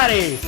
everybody!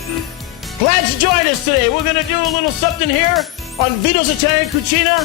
Glad you joined us today. We're gonna do a little something here on Vito's Italian Cucina,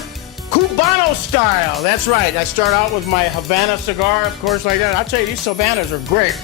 Cubano style. That's right, I start out with my Havana cigar, of course, like that. I'll tell you, these Havanas are great.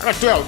I gotta tell you,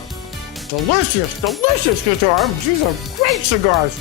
delicious, delicious guitar. These are great cigars.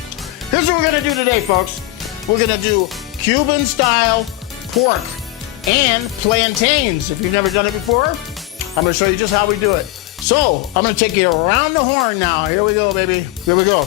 Here's what we're gonna do today, folks. We're gonna do Cuban style pork and plantains. If you've never done it before, I'm gonna show you just how we do it. So, I'm gonna take you around the horn now. Here we go, baby. Here we go.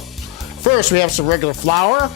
First, we have some regular flour.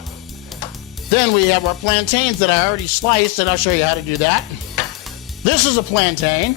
Then we have our plantains that I already sliced, and I'll show you how to do that. This is a plantain,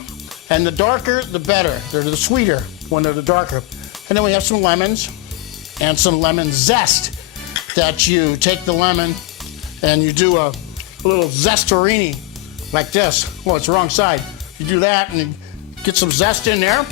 and the darker, the better. They're the sweeter when they're the darker. And then we have some lemons and some lemon zest that you take the lemon and you do a little zestorini like this. Well, it's the wrong side. You do that and you get some zest in there.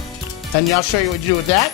And I'll show you what you do with that.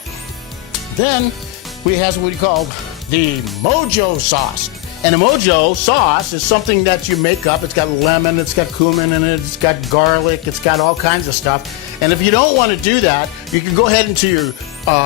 Then we have what we call the Mojo sauce. And a Mojo sauce is something that you make up. It's got lemon, it's got cumin in it, it's got garlic, it's got all kinds of stuff. And if you don't want to do that, you can go ahead into your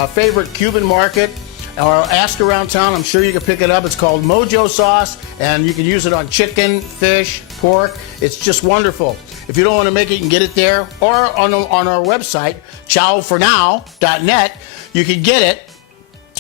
favorite Cuban market or ask around town. I'm sure you can pick it up. It's called Mojo sauce, and you can use it on chicken, fish, pork. It's just wonderful. If you don't want to make it, you can get it there, or on our website, ciaofornow.net. You can get it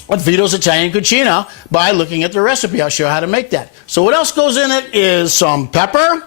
at Vito's Italian Cucina by looking at the recipe. I'll show you how to make that. So what else goes in it is some pepper,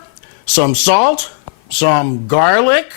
some salt, some garlic,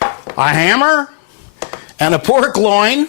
a hammer, and a pork loin.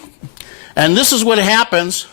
And this is what happens.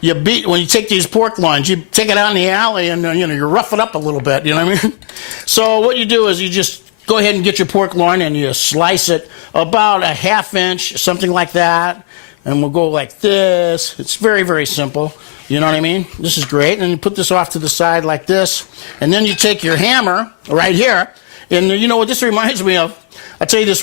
When you take these pork loins, you take it out in the alley and you rough it up a little bit, you know what I mean? So what you do is you just go ahead and get your pork loin and you slice it about a ½ inch, something like that. And we'll go like this. It's very, very simple. You know what I mean? This is great. And you put this off to the side like this. And then you take your hammer right here. And you know what this reminds me of? I'll tell you this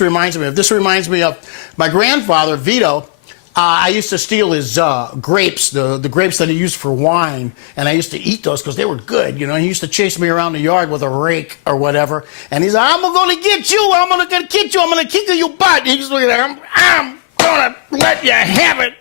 reminds me of. This reminds me of my grandfather, Vito. I used to steal his grapes, the grapes that he used for wine, and I used to eat those because they were good, you know. He used to chase me around the yard with a rake or whatever, and he's like, I'm going to get you, I'm going to get you, I'm going to kick your butt. And he's looking at I'm going to let you have it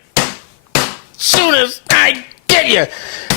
soon as I get you.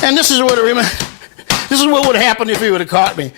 And this is what this is what would happen if he would have caught me.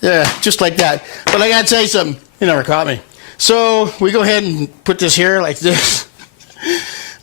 Yeah, just like that. But I got to tell you something, he never caught me. So we go ahead and put this here like this.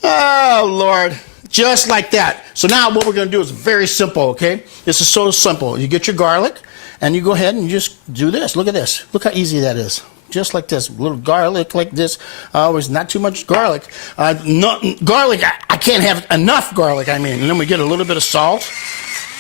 Oh, Lord. Just like that. So now what we're going to do is very simple, okay? This is so simple. You get your garlic, and you go ahead and you just do this. Look at this. Look how easy that is. Just like this. A little garlic like this. Always not too much garlic. Garlic, I can't have enough garlic, I mean. And then we get a little bit of salt.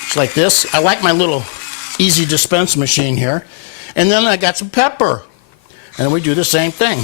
Just like this. I like my little easy dispense machine here. And then I got some pepper. And we do the same thing.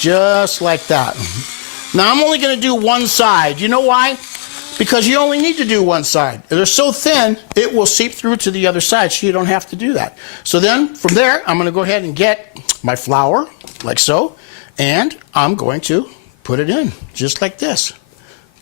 Just like that. Now, I'm only going to do one side. You know why? Because you only need to do one side. They're so thin, it will seep through to the other side, so you don't have to do that. So then, from there, I'm going to go ahead and get my flour, like so, and I'm going to put it in, just like this.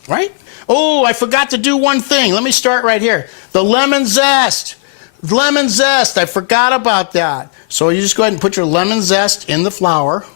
Right? Oh, I forgot to do one thing. Let me start right here. The lemon zest. Lemon zest. I forgot about that. So you just go ahead and put your lemon zest in the flour.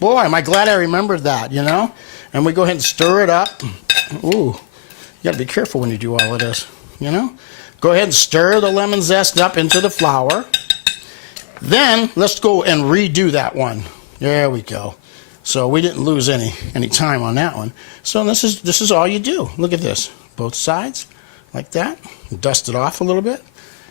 Boy, am I glad I remembered that, you know? And we go ahead and stir it up. Ooh, you gotta be careful when you do all of this, you know? Go ahead and stir the lemon zest up into the flour. Then, let's go and redo that one. There we go. So we didn't lose any time on that one. So this is all you do. Look at this. Both sides, like that. Dust it off a little bit.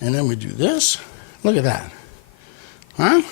And then we do this. Look at that. Huh?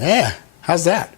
Yeah. How's that?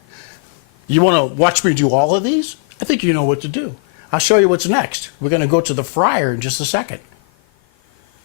You want to watch me do all of these? I think you know what to do. I'll show you what's next. We're going to go to the fryer in just a second.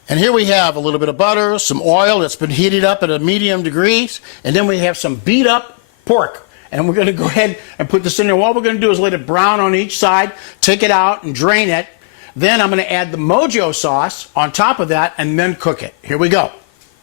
And here we have a little bit of butter, some oil that's been heated up at a medium degrees, and then we have some beat up pork. And we're going to go ahead and put this in there. What we're going to do is let it brown on each side, take it out and drain it. Then I'm going to add the Mojo sauce on top of that and then cook it. Here we go.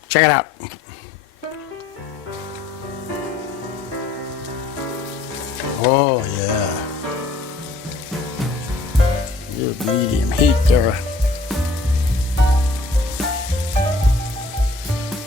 Check it out. Oh, yeah. Good medium heat there.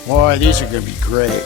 Boy, these are going to be great.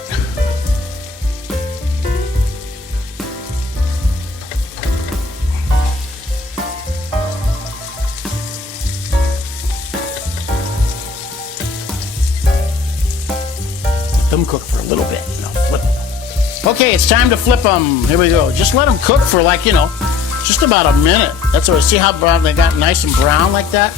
Okay, it's time to flip them. Here we go. Just let them cook for like, just about a minute. That's what. See how brown they got, nice and brown like that?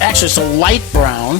Actually, it's a light brown.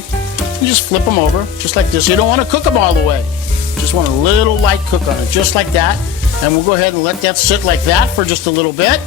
You just flip them over, just like this. You don't want to cook them all the way. Just want a little light cook on it, just like that. And we'll go ahead and let that sit like that for just a little bit.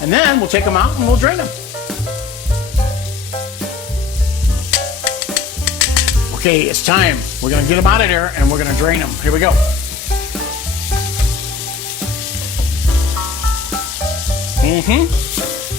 And then we'll take them out and we'll drain them. Okay, it's time. We're gonna get them out of there and we're gonna drain them. Here we go.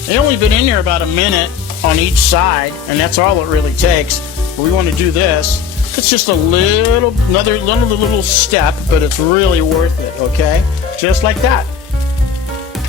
They only been in there about a minute on each side, and that's all it really takes. But we want to do this. It's just another little step, but it's really worth it, okay? Just like that,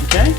okay?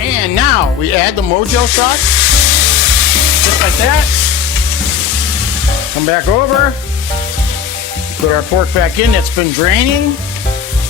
And now we add the Mojo sauce, just like that. Come back over, put our pork back in that's been draining,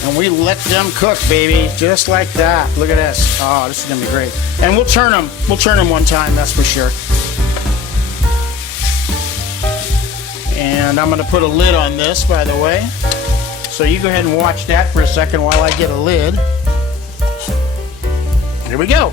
and we let them cook, baby, just like that. Look at this. Oh, this is gonna be great. And we'll turn them. We'll turn them one time, that's for sure. And I'm gonna put a lid on this, by the way. So you go ahead and watch that for a second while I get a lid. Here we go.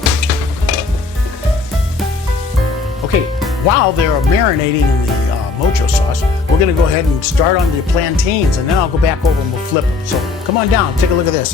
Okay, while they're marinating in the Mojo sauce, we're gonna go ahead and start on the plantains, and then I'll go back over and we'll flip them. So come on down, take a look at this.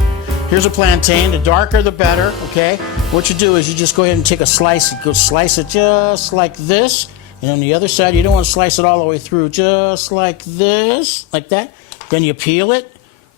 Here's a plantain. The darker the better, okay? What you do is you just go ahead and take a slice. Go slice it just like this. And on the other side, you don't want to slice it all the way through, just like this, like that. Then you peel it.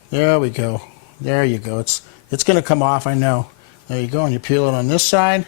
There we go. There you go. It's going to come off, I know. There you go, and you peel it on this side.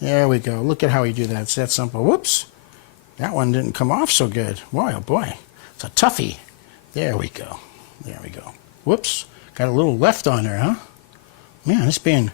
There we go. Look at how we do that. It's that simple. Whoops. That one didn't come off so good. Boy, oh boy. It's a toughie. There we go. There we go. Whoops. Got a little left on there, huh? Man, it's being a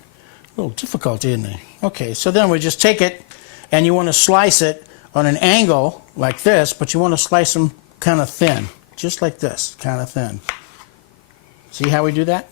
little difficult, isn't it? Okay, so then we just take it, and you want to slice it on an angle like this, but you want to slice them kind of thin, just like this, kind of thin. See how we do that?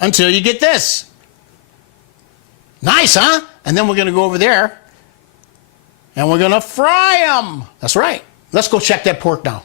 Until you get this. Nice, huh? And then we're going to go over there, and we're going to fry them. That's right. Let's go check that pork now.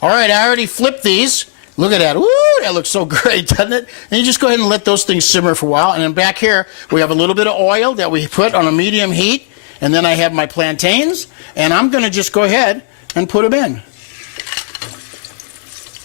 All right, I already flipped these. Look at that. Woo, that looks so great, doesn't it? And you just go ahead and let those things simmer for a while. And then back here, we have a little bit of oil that we put on a medium heat. And then I have my plantains. And I'm going to just go ahead and put them in.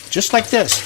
Just like this.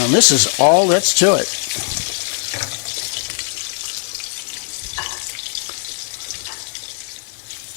And this is all that's to it.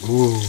Ooh.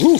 Ooh.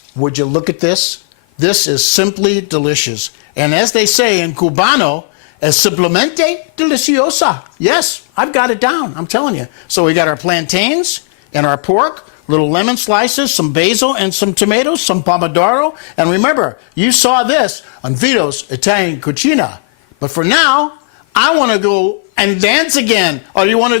Would you look at this? This is simply delicious. And as they say in Cubano, es simplemente deliciosa. Yes, I've got it down, I'm telling you. So we got our plantains and our pork, little lemon slices, some basil and some tomatoes, some pomodoro. And remember, you saw this on Vito's Italian Cucina. But for now, I want to go and dance again. Oh, you want to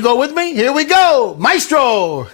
go with me? Here we go, maestro.